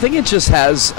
think it just has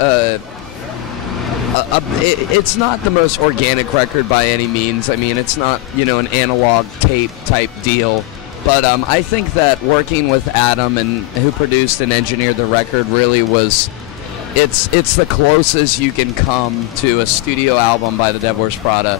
it's not the most organic record by any means. I mean, it's not, you know, an analog tape type deal. But I think that working with Adam, and who produced and engineered the record, really was, it's the closest you can come to a studio album by the Devil Wears Prada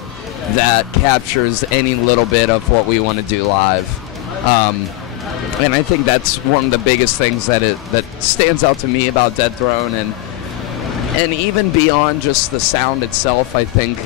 that captures any little bit of what we want to do live. And I think that's one of the biggest things that stands out to me about Dead Throne, and even beyond just the sound itself. I think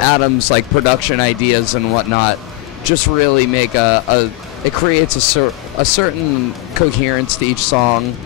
Adam's like production ideas and whatnot just really make it creates a certain coherence to each song,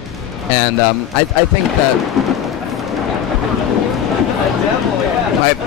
and I think that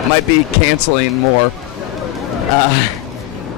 might be canceling more.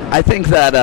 I think that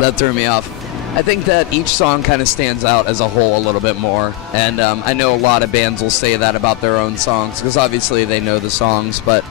that threw me off. I think that each song kind of stands out as a whole a little bit more, and I know a lot of bands will say that about their own songs because obviously they know the songs, but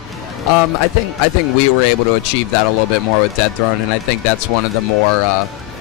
I think we were able to achieve that a little bit more with Dead Throne, and I think that's one of the more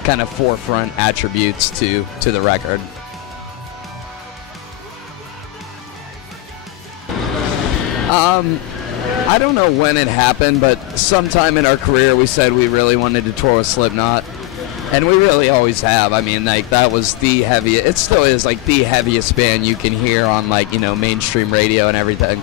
kind of forefront attributes to the record. I don't know when it happened, but sometime in our career we said we really wanted to tour with Slipknot. And we really always have. I mean, like, that was the heaviest, it still is, like, the heaviest band you can hear on, like, you know, mainstream radio and everything.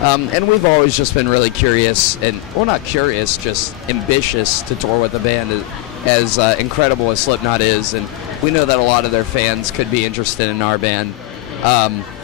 And we've always just been really curious, and, well, not curious, just ambitious to tour with a band as incredible as Slipknot is. And we know that a lot of their fans could be interested in our band.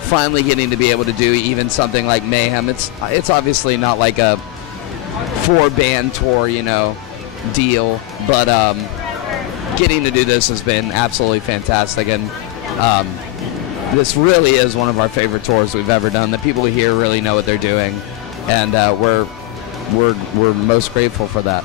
Finally getting to be able to do even something like Mayhem, it's obviously not like a 4-band tour, you know, deal, but getting to do this has been absolutely fantastic, and this really is one of our favorite tours we've ever done. The people here really know what they're doing, and we're most grateful for that.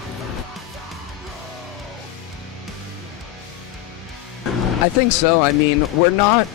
I think so. I mean, we're not,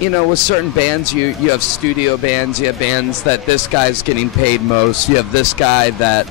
you know, with certain bands, you have studio bands, you have bands that this guy's getting paid most, you have this guy that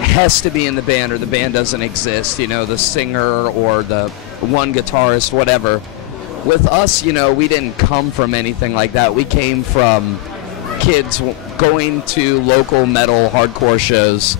has to be in the band or the band doesn't exist, you know, the singer or the one guitarist, whatever. With us, you know, we didn't come from anything like that. We came from kids going to local metal hardcore shows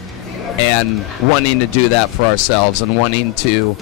and wanting to do that for ourselves and wanting to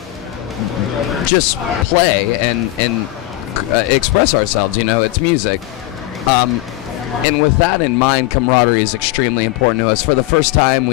just play and express ourselves, you know, it's music. And with that in mind, camaraderie is extremely important to us. For the first time,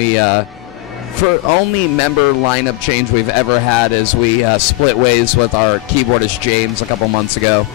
for only member lineup change we've ever had is we split ways with our keyboardist James a couple months ago,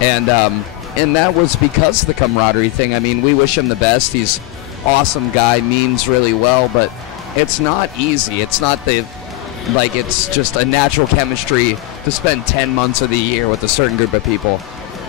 and that was because of the camaraderie thing. I mean, we wish him the best. He's an awesome guy, means really well, but it's not easy. It's not it's just a natural chemistry to spend 10 months of the year with a certain group of people.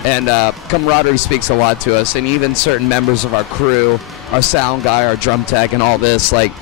And camaraderie speaks a lot to us, and even certain members of our crew, our sound guy, our drum tech, and all this, like,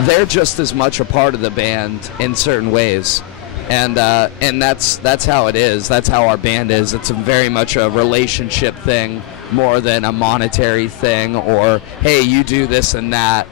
they're just as much a part of the band in certain ways, and that's how it is. That's how our band is. It's very much a relationship thing more than a monetary thing, or hey, you do this and that.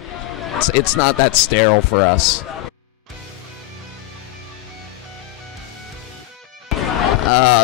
It's not that sterile for us.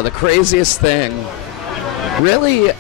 The craziest thing, really,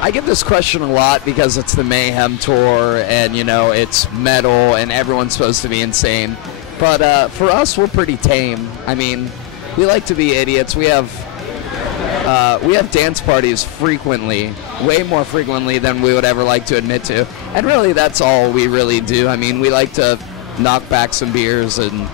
I get this question a lot because it's the Mayhem tour and, you know, it's metal and everyone's supposed to be insane. But for us, we're pretty tame. I mean, we like to be idiots. We have dance parties frequently, way more frequently than we would ever like to admit to. And really, that's all we really do. I mean, we like to knock back some beers and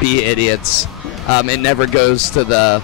be idiots. It never goes to the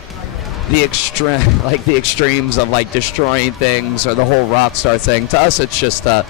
extremes of like destroying things or the whole rock star thing. To us, it's just I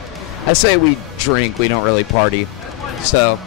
say we drink, we don't really party. So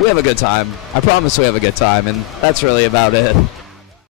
we have a good time. I promise we have a good time, and that's really about it.